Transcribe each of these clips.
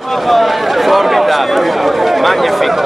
Formidable, magnifique.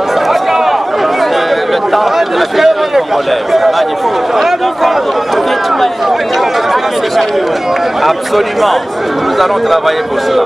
Le temps de la culture congolaise, magnifique. Absolument, nous allons travailler pour cela.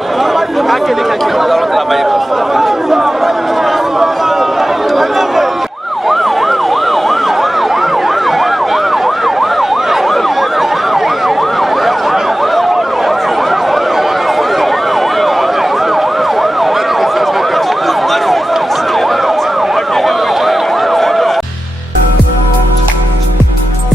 Nous allons travailler pour cela.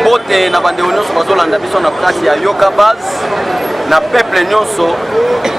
Mbote na bande nyonso bazolanda biso na place ya Yoka Base na peuple nyonso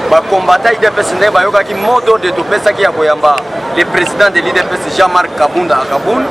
bakombata IDPS nde bayokaki modo de topesaki ya koyamba le président de l'IDPS Jean-Marc Kabunda Kaboul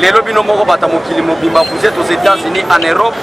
lelo bino moko bata mokili mobimba vous êtes aux États-Unis en Europe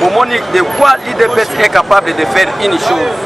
bomoni de quoi l'IDPS est capable de faire une chose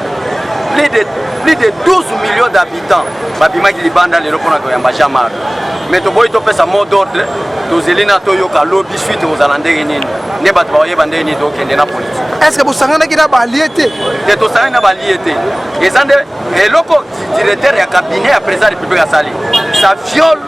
plus de 12 millions d'habitants babimaki libanda lelo pona koyamba Jean-Marc mais toboyi topesa mot d'ordre tozelina toyoka lobby suite aux alandés nini ne bato bayeba ndeni tokende na politique. Est-ce que vous savez que na baliété de to savez na baliété ezande eloko directeur ya cabinet ya président de la République asali ça viole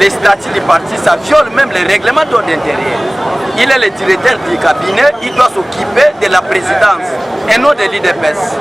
les statuts du parti, ça viole même les règlements d'ordre intérieur. Il est le directeur du cabinet, il doit s'occuper de la présidence et non de l'IDPS.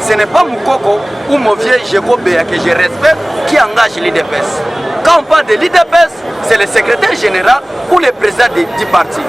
Ce n'est pas Moukoko ou mon vieux Jekobea que je respecte qui engage l'IDPS. Quand on parle de l'IDPS, c'est le secrétaire général ou le président du parti.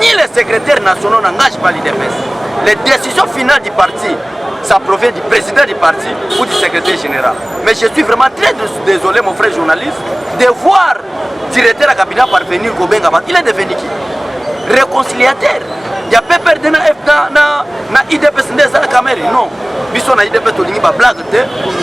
Ni les secrétaires nationaux n'engagent pas l'IDPS. Les décisions finales du parti, ça provient du président du parti ou du secrétaire général. Mais je suis vraiment très désolé, mon frère journaliste, de voir le directeur à cabinet parvenir au Benga. Il est devenu qui? Réconciliateur. Il n'y a pas perdu na IDPS à la caméra. Non. Biso na IDPS tolingi ba blague te,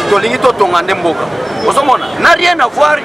tolingi to tongande mboka. Osomona, n'a rien à voir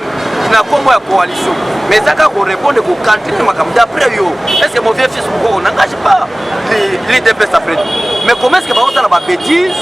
na combo ya coalition. Mais ça qu'on répondre au canton d'après yo. Est-ce que mon vieux fils Moko n'engage pas l'IDPS après? Mais comment est-ce que va faire la bêtise?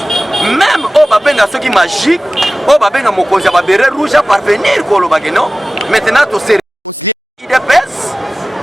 Même au babenga ceux qui magique, au babenga mokonzi ba beret rouge à parvenir kolo bageno. Maintenant to se réconcilier IDPS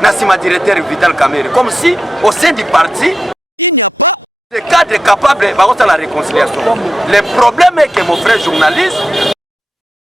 na sima directeur Vital Kamerhe comme si au sein du parti il n'y a pas de cadre capable de la réconciliation. Le problème est que mon frère journaliste,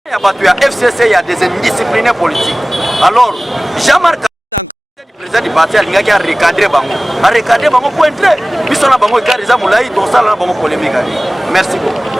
il y a FCC, il y a des indisciplinés politiques. Alors, Jean-Marc, le président du parti, il a recadré Bango. A recadré Bango pour entrer. Puis on a Bango et Gariza Moulaï, donc ça, on a polémique. Merci beaucoup.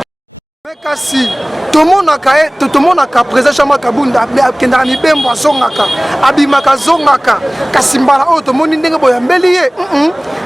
Kasi tout le monde a présent Jean-Marc Kabunda kendana mibembo azongaka abimaka zongaka kasimbala oyo tomoni ndenge boyambeli ye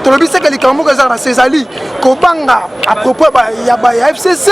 tolobisaka likambo eza na Césali kobanga à propos ya FCC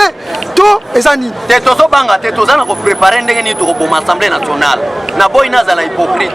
to ezani te tozobanga te tozana ko préparer ndenge ni to boma assemblée nationale na boy nazala hypocrite.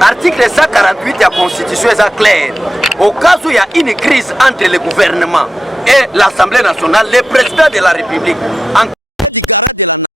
Article 148 de la Constitution est clair. Au cas où il y a une crise entre le gouvernement et l'Assemblée nationale, le président de la République, en cas du garant de la nation,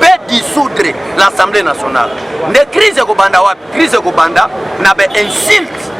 peut dissoudre l'Assemblée nationale. Les crises de Kobanda n'avaient insulte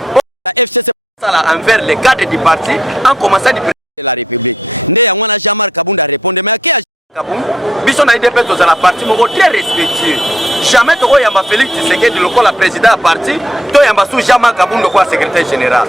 la FCC envers les cadres du parti en commençant du président de la République. Né à moi, Jean-Marc Kabunda répondait, mais à qui a Kabunda? Bison a été dans la partie très respectueux. Jamais tu vois Félix Tshisekedi le président du parti, tu vois sous Jean-Marc Kabunda quoi secrétaire général.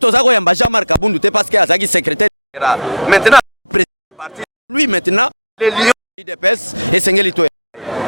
Tu vois Jean-Marc Kabunda parce qu'il est secrétaire général. Maintenant président du parti, lui maintenant les lions de l'IDPS et Sengelito.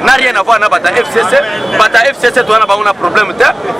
N'a rien à voir avec la FCC. La FCC, tu as un problème.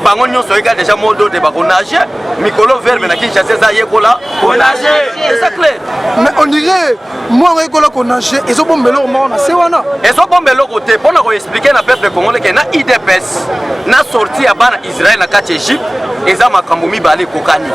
Bango nyonso eka déjà modo de bagonage. Mikolo verbe na Kinshasa ça yekola konage. C'est ça clair. Mais on dirait moi on yekola konage. Ils ont bombé l'eau on a c'est wana. Ils ont bombé l'eau côté pour nous expliquer na peuple congolais que na IDPS na sorti à bana Israël na kati Égypte et ça makambo mibale kokani.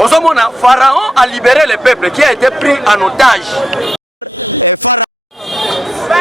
Osomona Pharaon a libéré le peuple qui a été pris en otage. Pharaon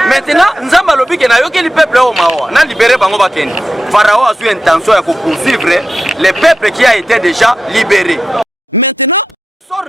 maintenant, nous avons lobby que le peuple a libéré Bango Bakeni. Pharaon a eu intention de poursuivre le peuple qui a été déjà libéré. Maintenant, sort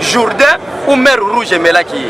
Jourdain ou mer rouge Melaki.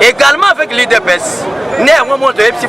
également avec l'IDPS. Néanmoins, je suis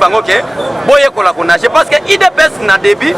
nager parce que l'IDPS n'a débit,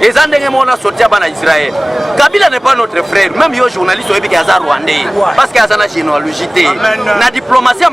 et Zandeng sorti à Israël. Kabila n'est pas notre frère, même les journalistes qui sont rwandais, parce qu'il y a une généalogie. La diplomatie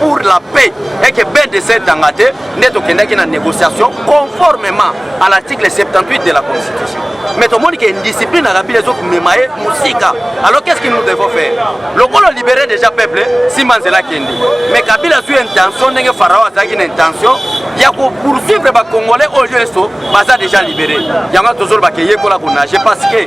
pour la paix et que ben de cette angate n'est une négociation conformément à l'article 78 de la Constitution. Mais tout le monde qui a une discipline à la les autres musica. Alors qu'est-ce que nous devons faire? Le Colo libérer déjà peuple, si Manzela Kendi. Mais Kabila a une intention, n'est Pharaon a une intention, il y a pour poursuivre les Congolais au lieu de ça, bah déjà libéré. Il y a toujours des gens qui ont nagé parce que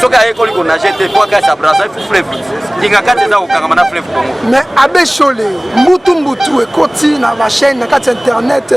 ceux qui ont nagé, c'est pour qu'ils s'abrassent, il faut fleuve. Il y a 4 ans au Kangamana fleuve. Mais Abbé Cholé, Moutou et Koti, dans la chaîne, dans internet,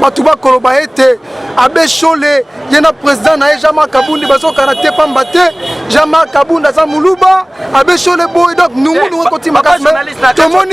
Matouba Kolobaete, Abbé Cholé, il y a un président, Jean-Marc Kabound, Bazo Karate Pambate, Jean-Marc Kabound, Azamoulouba, Abbé Cholé Boy, donc nous, nous, Koti Makasme, tout le monde,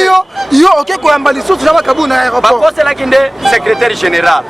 il y a ok, quoi, Jean-Marc Kabound à l'aéroport. Papa, c'est là qu'il est secrétaire général.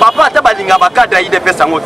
Papa, tu as dit que IDP Sangote.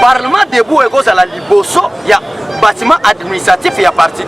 Parlement debout et cause à la Liboso, il y a bâtiment administratif et il y a parti.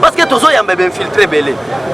Parce que tous les gens sont infiltrés.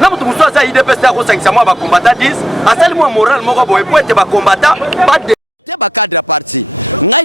Là, tu as dit que IDP Sangote va combattre 10, à celle moi moral, moi, je vais combattre, pas de cadre parti. La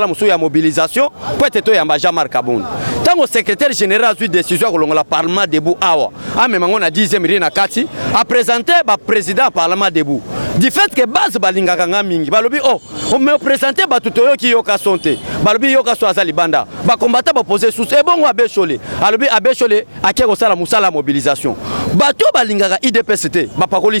mobilisation pour être Jean-Marc Kabound. Tant que secrétaire général a eu décision que le Parlement debout a même on a 10e rien à Kati a présenté le président Parlement debout. Du fait que base balinga kanga mingi balobi oh on me présenter ba tutoyo ki yoka sonte balobi yoka so azali banda ba combattant ba poser sous et bon Abbé Cholé alobi Abbé Cholé akeko sala musala mobilisation bato balinga ka IDPST ba pakoli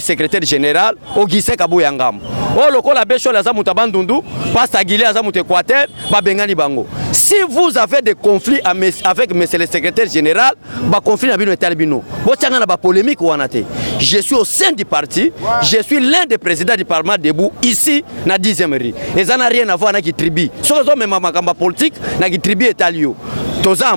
secrétaire général Ogise Kabuya Ngambo oh lokola Abbé Cholé aza muta bandundu pasta Guilé aza muta Équateur ba bengani bango. Si vous avez des conflits avec monsieur le secrétaire général, bah conflit na bino etalbino. Bochanga na ba polémique wanate. Je suis au sein du parti, je suis l'un des présidents du Parlement debout ici na 10e rue. Et ça n'a rien à voir avec qui tribu. Sur les hommes makamba politique na qui tribu etalio. Tous en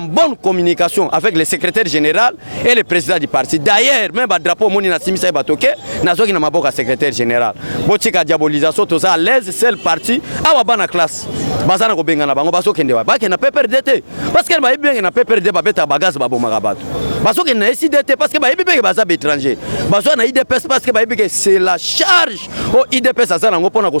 bonne communication avec le secrétaire général et le président du parti. D'ailleurs, même le drapeau moni na simisa e batoke na zoki na maboka secrétaire général. Bochika diabolisation tous à l'aise c'est le parti awa bana classe. Bazana ko bengana bango baso kende wa. Baki na PPRD parce que ba bien na PPRD ba beta bagaz ba bomaka bato. Baso ke na SIDT parce que ba ibi baza étranger. Baso na IDPS parce que ba ibi c'est la charge au IDPS azana ngo pona ko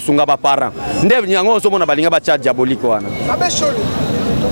sunga ba parents. Ndev nyango so mona balinga ba cha diabolique wana. Abbé Cholé.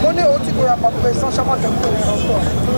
On est au Tikoya, président Jean-Marc Kabound.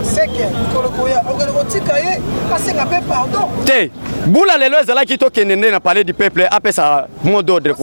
C'est que Kolokoya, on est au Tikaye, parce qu'il n'y a pas pardon. Té, Boula Lelo Zala qui toque n'a parlé du peuple, après ça, mot d'ordre.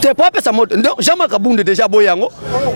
T'es pas après ça, Jean-Marc Kabound déjà boyango.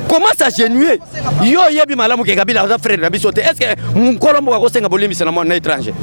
Comment ça genuer? Yo yebi malamu ke Kabila za frère Rabi sauté. Est-ce que mon Colombo a conseillé Bolimi c'est un étranger?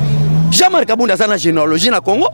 Jean-Marc Kabound a sa généalogie na Congo.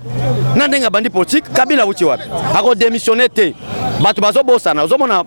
Nandenga bandi politique, Kabila uti wapi? Ako démissionné té. Batu bazo bosana ozomona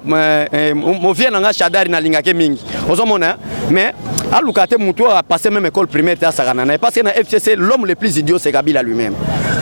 mo vient nga Shadari na lingake mingi ozomona mais alukate mutu a passé même école primaire ta sakana parce que na FCC l'homme le plus idiot c'est Kabila lui-même.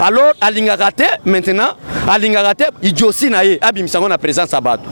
Alors alingakate maintenant alingakate idiotie na ye abimisango na présence à batu.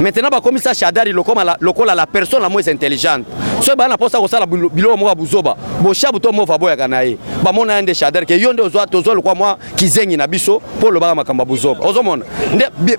Maintenant ba commissaire Shadari lokola la personne la moins intelligente. So ba na posa ko sala bilo mo buzoba bo shabu to mo fa boya kana ye ba mona ende Shadari ke yonde ozwa tozo kwa moi kizengi na biso pour le ba makamba buzoba ozomona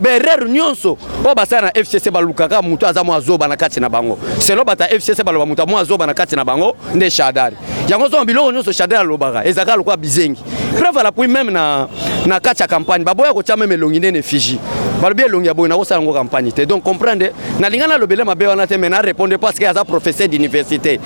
berere nyonso o basana FCC balukaka mutu azamu azoba na kati na bango selo bata FCC baloba mutu amu azoba na kati na bango nde Shadari yango zo bilo nyonso Shadari lobaka ezaka lokwa bizengi preuve la puis même na kati ya campagne baboya ko tia même longine ne Fiji balobi elongi aboy na ko sala ngo campagne te donc comprendre na lingana lobele mabe wana te mais na répondre parce que aza professeur d'université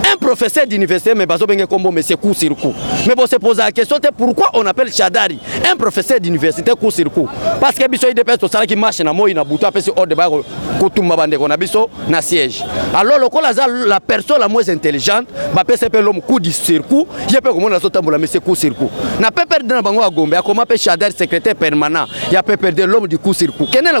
un professeur d'université mais bazo benge kombo mais c'est coup sur coup mais bon se poser la question pourquoi on appelle Shadari un professeur d'université coup sur coup parce que biso IDPS to sala ki marche na moi na butu apesi ordre ba ko tumba bande ko na biso na siège alors lokola za la personne la moins intelligente ba pese pe l'homme coup sur coup je peux comment na sotambola mais c'est coup sur coup na pe perdre na bango a Gombe a comment pe Shadari secrétaire permanent il a pe perdre l'homme du coup sur coup kenel la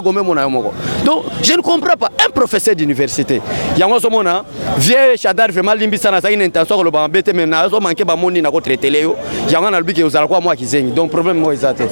Gombe mona yomoko donc je ne comprends pas un professeur d'université yango so mona vieux Shadari vraiment limbisa na sa une intention ko lo ba mbete mais na so manquer ba moni na ko traiter leo yango na lubiki uzala kwa moi kizengi donc problème moi ezate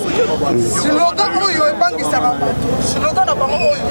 slogan oyo ebangisa ba slogan na bango oyo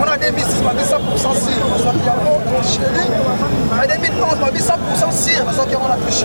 on a 2006 100% sûr en 2011 100% sûr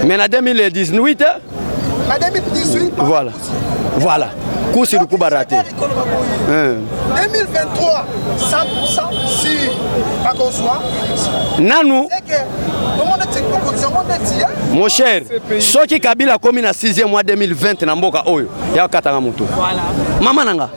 mais en 2018 en 2018 voilà voilà coup sur coup baraté 2023 100% sûr à cause nanu Mon cher, ceux qui Kabila commis na 6e mois 2020 na mboka oyo ya katanga mutu. Maman nanga.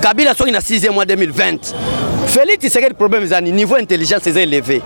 Kabila soki na 6e mois 2020. Félix Tshisekedi problème zani niveau intelligence est élevé.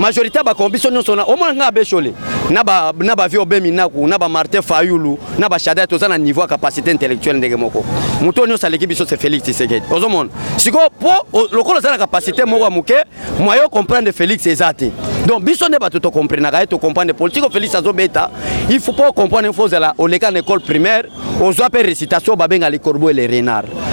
Majorité ba kombiso nyonso na omona nga bechole na ba vie obemi naku na ba Martin Fayulu na ba Shada to na niveau capacité intellectuelle ndenge moko. Muto nyonso l'équipe biso c'est Félix Tshisekedi. Ozomona. Siko po lokolo za na capacité moko muke moyo comprendre Félix ezate. Donc biso ne ba to comprendre ka to comprendre politique Félix azobeta, il faut pas comprendre info zala au l'école école primaire, aux appels récitation ba benga les corbeaux et les renards.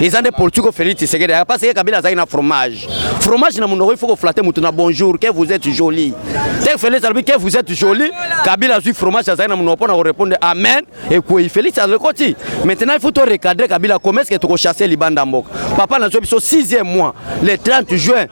Les ans de politique Félix Tshisekedi parce que Kabila za na fromage. Fromage na mundo il faut flatter muto na bonjour que vous êtes joli. Dès Félix a dit que vous êtes joli, Kabila a dit fromage ça na mundo pour répondre amen et quoi Félix a le côté. Maintenant il faut te recadrer Kabila comment est-ce que tu chasser Libanda Mbok. Papa na zo 6e mois le 30 juin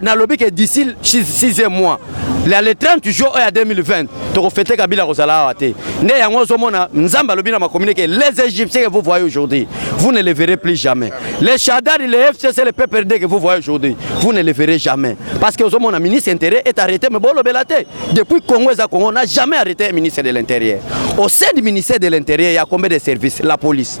na lobby que d'ici 6e mois le 30 juin à 2020 tu refaites Kabila Rosala Wate. Né yango zomona nzamba lobby na ma communiqué les Égyptiens que vous voyez aujourd'hui, vous ne les verrez plus jamais. Les Chadar, les FCC, les PPRD que vous voyez aujourd'hui, vous ne les verrez jamais. Parce que le ministre de l'Intérieur est arrêté, mais bon, le Belate. Depuis Congo, on n'a jamais arrêté le ministre de l'Intérieur. Au sein du ministère de l'Intérieur, il y a combien de services? La police,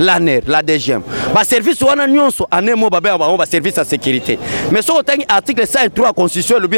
la NER, la DGM. Le service, on a un service à sécurité. Mais sur l'article 103 de la Constitution, le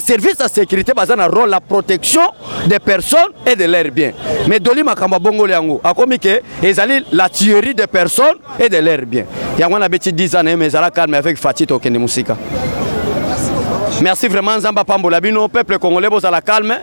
service à sécurité, c'est un rôle la protection des personnes et de leurs biens. Mais Doli Makamba Bongo Liango, a commis que la tuerie des personnes et de leurs biens. Il y a un petit 10 ans, mais ça calme avec Fatih Tokende Moussika. Merci vraiment Nzamba Pambola bino peuple congolais boza la calme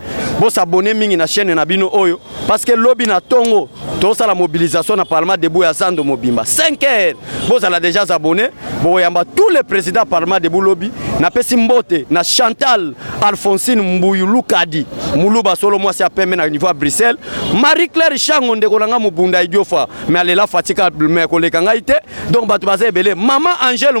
bo s'abonner mingi na chaîne na bino oyo parce que lobby na tongo to ça la mobilisation na parlement de Bouya Sando Mobimba 5 heures boza la déjà abonné bo yamba tous les présidents parlement de lobby na pesi mbote na Chantal Alphonsine Mbuyulu Kadi Muluba solo moi c'est à peine na niveau à Bruxelles Marie-Claire Chango ndeko nanga mubunda idiofa mais elle la fatika mais koleka ngaite donc batu baza belé maman Angèle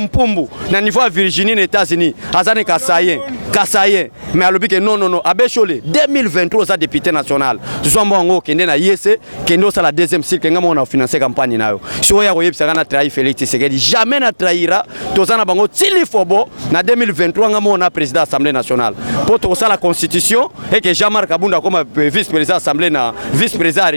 Mpumbu na niveau à Virginie aux États-Unis azane Kassaye mais alobi que non abechole 2023 za député national zo mbongo kende na yese kende ça la deuxième cycle ngamo on a financé campagne nayo so ya koyebisa kana trahi Félix Tshisekedi jamais na trahira tozana bango tili fobo na 2023 ngamo on a président assemblée nationale pour tout ça la constitution et que Jean-Marc Kabunda comme vice-président assemblée na vice-président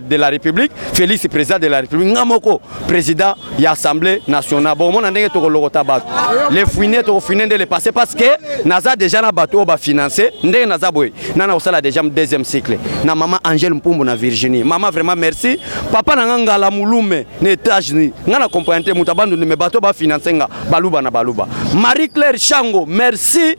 de la République Félix président de la République ngamoko président ya assemblée nationale bon mon ndenge to kolokota bato les fouiner to fouiner de les passer parce que naza déjà na bateau ba financer ndenge naza boy nana osala déjà deuxième cycle na maman Angèle Mpumbu na Virginie maman vraiment merci papa na ngala mulume na États-Unis ngana comprendre mutabando me bateau ba financer nga baluba na baluba Marie-Claire Chango merci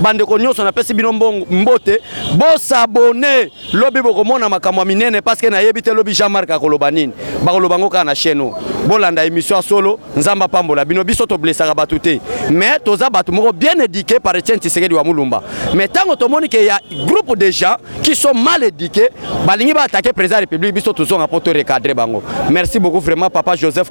bande ko nyonso na pesi bino mbote bo s'abonner lobi boko mona makamwa minene parce que na yebite lobi Jean-Marc Akolobanine ba kolobango kana chaîne bolanda émission solo Nzamba Pambola bino biso to blessara batuté mais toza batu moko bien éduqué par Etienne Tshisekedi wa Mulumba mais tant que moni que y a groupe de gens qui sont mal éduqués balingi ba attaquer président de la République biso tozo nga poto recadrer bango merci beaucoup vraiment papa Joseph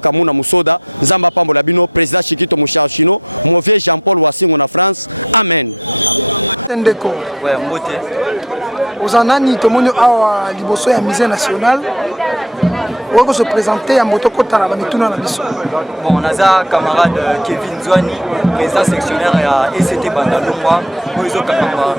Kamuna Musoda Nzamba Pambola bino président Chikito Mushashino mon vieux Jean-Paul Wassingo na France amen Ndeko ouais mbote ozanani tomoni awa liboso ya musée national on se présenter à Motokota la Bamituna na biso. Bon, on a un camarade Kevin Zouani, président sectionnaire à ECT Bandalungwa, Moïse Kamama,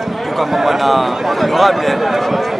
honorable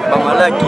Bamala qui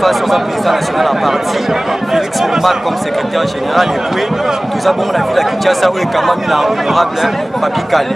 face au président national à parti, Félix Moumar comme secrétaire général et puis tout ça bon la ville à Kinshasa où est Kamami honorable Papi Kale.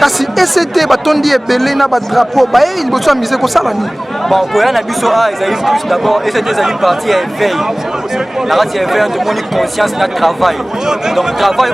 Kasi ECT batondi ebele na ba drapeau ba il boso amuser ko sala ni. Bon, pour un abisso a ils plus d'abord ECT est parti à éveil. La radio est un de conscience et de travail. Donc, le travail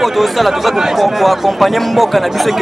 pour accompagner Mboka na biso et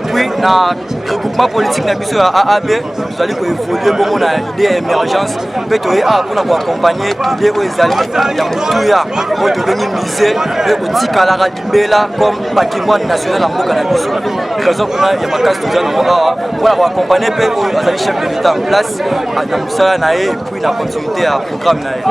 puis, le regroupement politique na biso à AB, nous allons évoluer bon na idée émergence, peut-être pour accompagner l'idée aux alliés, il y a Moutuya, pour devenir misé, et aussi Kalara Libela comme patrimoine national à Mboka na biso. Raison pour il y a ma casse pour accompagner les chefs de l'État en place, à Moussa Naé et puis la continuité à programme Naé.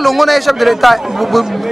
Longo na chef de l'État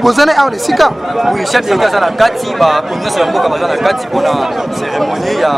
bozana a le sika oui chef de l'État na kati ba konyo sa mboka bazana kati pona cérémonie ya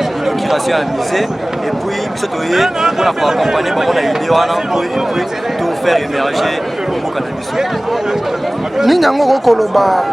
inauguration à musée et puis biso toye pona ko accompagner ba na idée wana et puis tout faire émerger mboka na biso ni nyango ko koloba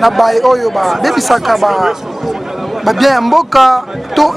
na bae oyo ba bebisaka ba bien ya mboka to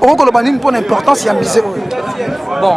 okoloba nini mpona importance ya musée oyo? Bon,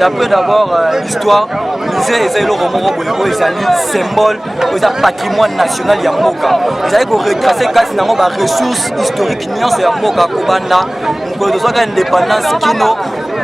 d'après d'abord l'histoire, musée est le roman c'est symbole, c'est patrimoine national ya mboka. Ils avaient retracé kasi nango ba ressources historiques nyonso ya mboka kobanda mokolo tozwaka indépendance kino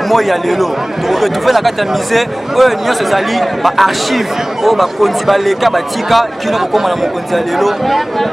moya lelo. Donc retrouver la carte musée oyo nyonso ezali ba archive oyo bakonzi baleka batika kino kokoma na mokonzi ya lelo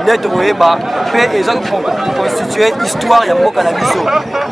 nde tokoyeba mpe eza constituer histoire ya mboka na biso.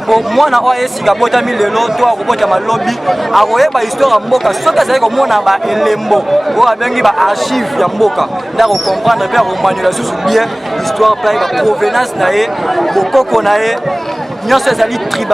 Bon mwana oyo esika botami lelo to akobota malobi akoyeba histoire ya mboka soki azali komona ba elembo oyo abengi ba archive ya mboka nde akokomprendre mpe akomanela susu bien histoire mpe ba provenance na ye bokoko na ye nyonso ezali tribu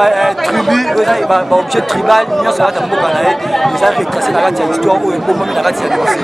ezali baobjet tribal nyonso ezalaka mboka na ye ezali retracé na kati ya histoire oyo ekomomi na kati ya dossier.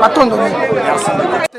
Matondo nini? Merci.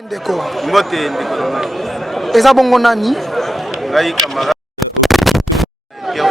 Ndeko. Mbote ndeko. Eza bongo nani? Ngai camarade au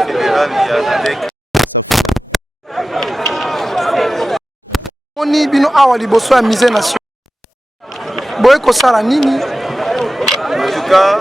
fédéral ya DEC Safuna. Oni bino awa liboso ya musée national. Boye kosala nini? En tout cas,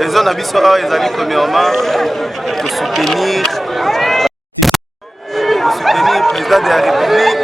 raison na biso awa ezali premièrement de soutenir le président de la République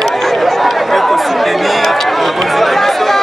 et pour soutenir le président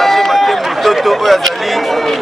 Agé Matembo Toto oyo azali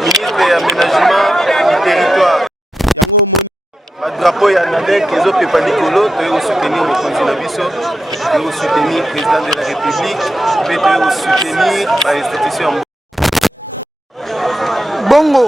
ministre ya aménagement du territoire. Yango moni drapeau ya NADEC ezopepa likolo toyei soutenir mokonzi na biso toyei soutenir président de la République mpe toyei soutenir bainstitution bongo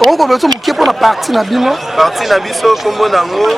okobeso mokie mpona parti na bino. Parti na biso kombo nango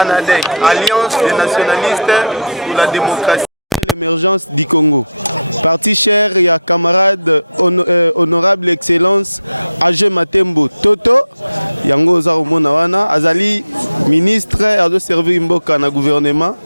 ANADEC, Alliance des nationalistes pour la démocratie et l'émergence du Congo. Parti cher ya camarade honorable excellence Agé Matembo Toto yango oza komona wana azali ministre azo servir mboka na gouvernement.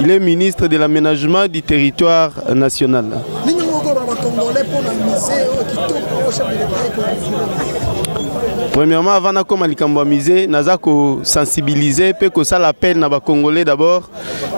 Il est ministre de l'aménagement du territoire national. Premièrement, avant de commencer, nous avons sensibilisé et la peine na Congolais d'abord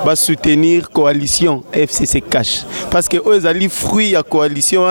va soutenir la coalition FCC Cash. Parce que eux ont fruit de la coalition,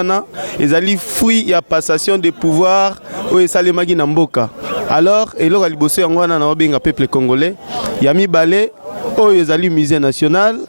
ils ont fruit de la passation de pouvoir au Salemagi Namboka. Alors, et là, il bosse en le peuple congolais. Il y a mis balai au musée national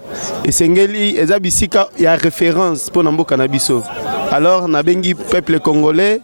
et Sengeli il y a référence pour Namboka Nabiso. Alors, le peuple congolais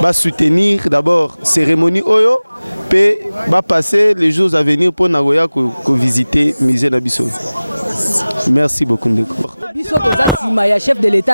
va soutenir d'abord la cérémonie Oyo, puis va passer les jours à venir pour Nagoya visiter le musée Nabiso. Merci beaucoup. Chef de l'État,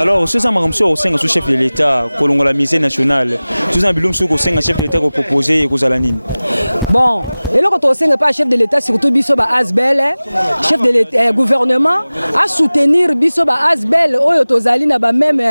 alors, ce que au sein du chef de l'État, la musée nationale, tout un bilum sur chef de l'État proposé et bon, et là quand on sait pas chef de l'État, surtout Bissoba Asbel, chef de l'État, gouvernement, à soutenir Bissoba Asbel, Oyotozali n'a pas même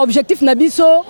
objectif na biso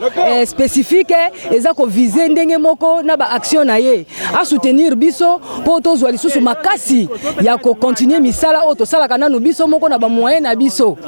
spécifique, et ça qu'on vise ndenge moko n'a pas action naie, à soutenir Bisso pour tozwali sous makasi, il y a qu'on continue misala auto sala kana no Bisso moko na ba moyen na Bisso.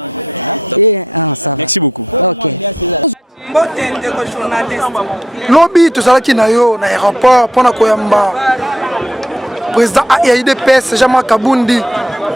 Et ça va. Merci beaucoup. OK. Lobby tozalaki na yo na aéroport mpona koyamba président ya UDPS Jean-Marc Kabundi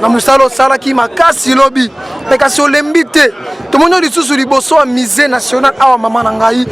na musala osalaki makasi lobby mpe kasi olembi te tomoni lisusu liboso ya musée national awa mama na ngai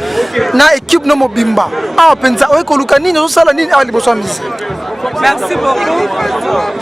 na équipe no mobimba awa mpenza oye koluka nini ozosala nini awa liboso ya musée. Merci beaucoup.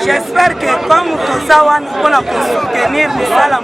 J'espère que comme Tozawan, on a soutenir les salles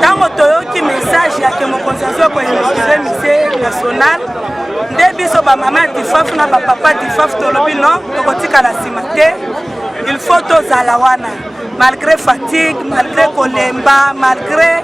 dans notre message, il y a que mon consensus pour le musée national. Début sur ma maman Tifaf, na papa Tifaf, tolobi non, tokotika la simate. Il faut Tozalawana. Malgré fatigue, malgré kolemba, malgré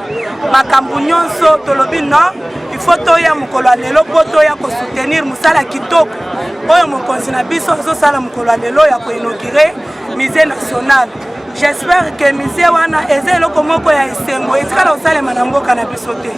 makambunyon so tolobi non, il faut toya mukolo lelo poto ya ko soutenir musala kitoko. Oyo mokonzi na biso azosala mukolo lelo ya ko inaugurer musée national. J'espère que musée wana eza eloko moko ya esengo etikala osalema na mboka na biso te.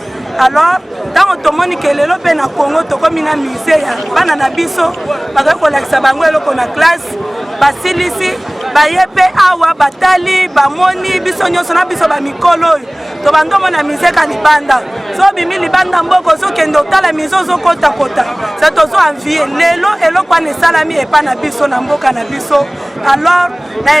Alors, tant tomoni ke lelo pe na Congo tokomi na musée ya bana na biso bakako kolakisa bango eloko na classe basilisi bayepe awa batali bamoni biso nyonso na biso ba mikolo tobandomona musée ka libanda so bimi libanda mboko ozokende otala musée ozokotakota se tozo envie lelo eloko wana esalami epa na biso na mboka na biso alors na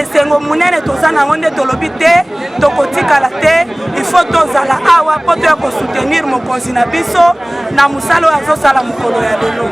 esengo munene toza nango nde tolobi te tokotikala te il faut tozala awa mpo toya kosoutenir mokonzi na biso na mosala oyo azosala mokolo ya lelo.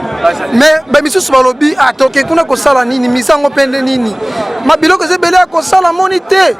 mais bamisusu balobi toke kuna kosala nini misango pende nini mabiloko eza ebele ya kosala moni te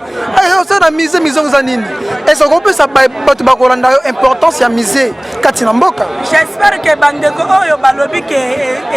osala na mise eza nini ese okopesa bato bakolanda yo importance ya mise kati na mboka. J'espère que bandeko oyo balobi ke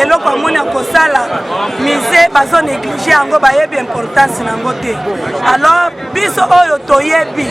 eloko amoni ya kosala mise bazonéglige yango bayebi importance nango te. Alors biso oyo toyebi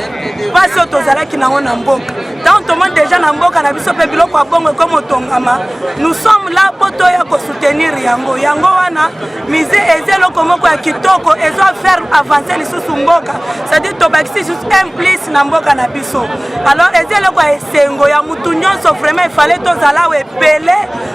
pasi oyo tozalaki nango na mboka donc tomoni déjà na mboka na biso mpe biloko ya bongo ekoma otongama nous sommes là mpo toya kosoutenir yango wana mise eza eloko moko ya kitoko ezofaire avancer lisusu mboka c'est-à-dire tobakisi lisusu implice na mboka na biso. Alors eza eloko ya esengo ya mutu nyonso vraiment ifale tozala awa epele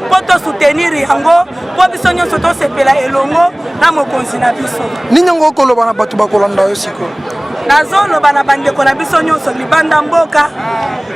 mpo tosoutenir yango mpo biso nyonso tosepela elongo na mokonzi na biso. Nini yango okoloba na bato bakolanda yo sikoyo? Nazoloba na bandeko na biso nyonso libanda mboka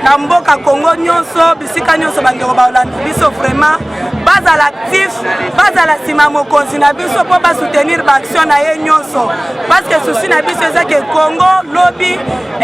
na mboka Congo nyonso bisika nyonso bandeko baolanda biso vraiment bazala actif bazala nsima mokonzi na biso mpo basoutenir baaction na ye nyonso parce que susi na biso eza ke Congo lobi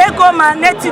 ekoma neti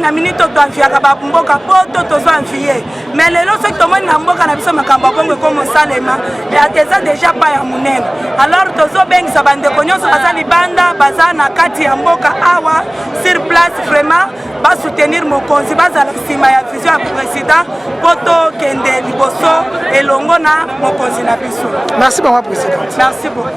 na minute toanfiaka bamboka mpo tozoanfie mais lelo soki tomoni na mboka na biso makambo ya bongo ekoma osalema eza déjà pa ya monene. Alors tozobengisa bandeko nyonso baza libanda baza na kati ya mboka awa sur place vraiment basoutenir mokonzi bazala nsima ya vision ya président mpo tokende liboso elongo na mokonzi na biso. Merci mama président. Merci beaucoup.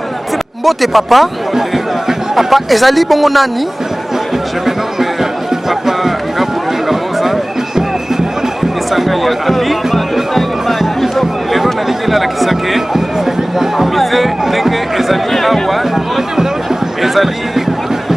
Mbote papa ezali bongo nani? Je me nomme Papa Ngabulu Ngamoza Nisanga ya Abi. Lelo nalingi nalakisa ke mise ndenge ezali awa ezali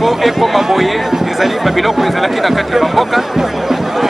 po ekoma boye ezali babiloko ezalaki na kati ya bamboka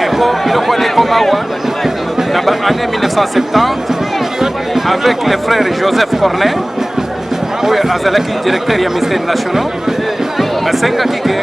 eko biloko wana ekoma awa na baannée 1970 avec les frères Joseph Cornet oyo azalaki directeur ya ministère national basengaki ke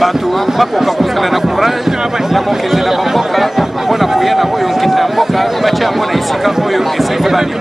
bato bakoka kozala na courage ya kokende na bamboka mpona koya na oyo nkita ya mboka batia yango na esika oyo esengi bani.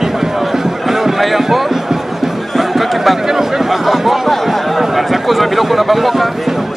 Alors na yango balukaki bato yango baza kozwa biloko na bamboka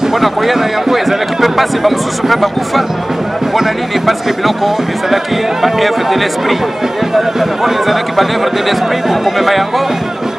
mpona koya na yango ezalaki mpe mpasi bamosusu mpe bakufa mpona nini parce que biloko ezalaki baœuvre de l'esprit mpona ezalaki baœuvre de l'esprit kokomema yango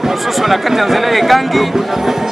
mosusu na kati ya nzela egangi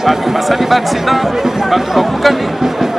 bato basali baaccident bato bakukani.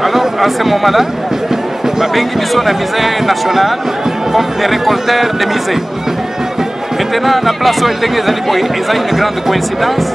Alors en ce moment là babengi biso na musée national comme des récolteurs de musée. Maintenant na place oyo ndenge ezali boye eza une grande coïncidence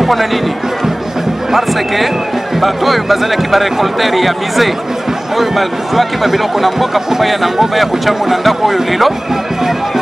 mpona nini parce que bato oyo bazalaki barécolteur ya musée oyo bazwaki babiloko na mboka mpo baya nango baya kotyango na ndako oyo lelo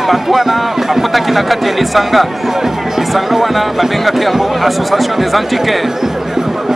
bato wana bakotaki na kati ya lisanga wana babengaki yango association des antiquaires.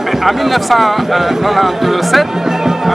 Mais en 1997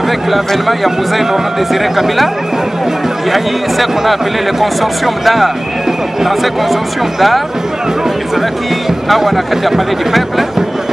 avec l'avènement ya musée Laurent Désiré Kabila il y a eu ce qu'on a appelé le consortium d'art. Dans ce consortium d'art ezalaki awa na kati ya palais du peuple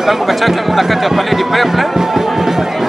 ntango batiaki yango na kati ya palais du peuple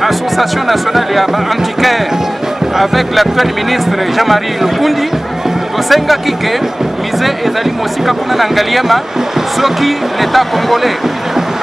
association nationale ya baantiquaire avec l'actuel ministre Jean-Marie Lukundi tosengaki ke musée ezali mosika kuna na ngaliema soki l'état congolais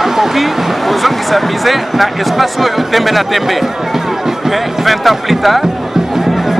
akoki kozongisa musée na espace oyo tembe na tembe. Mais 20 ans plus tard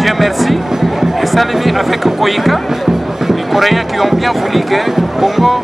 Dieu merci esalemi avec Koika les Coréens qui ont bien voulu que Congo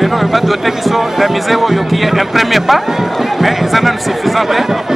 lelo va doter biso la musée oyo qui est un premier pas mais ils en ont suffisant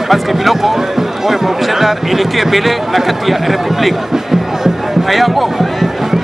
parce que biloko oyo objet d'art eleki ebele na kati ya république na yango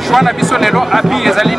choix na biso lelo abi ezali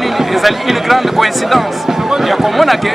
une grande coïncidence ya komona ke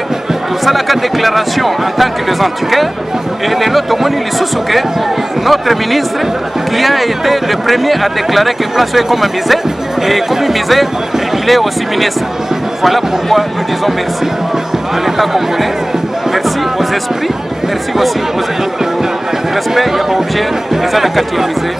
tosalaka déclaration en tant que les antiquaires et lelo tomoni lisusu ke notre ministre qui a été le premier à déclarer que place est comme un musée et comme un musée il est aussi ministre. Voilà pourquoi nous disons merci à l'État congolais, merci aux esprits, merci aussi au respect et aux objets des musées.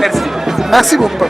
Merci. Merci beaucoup.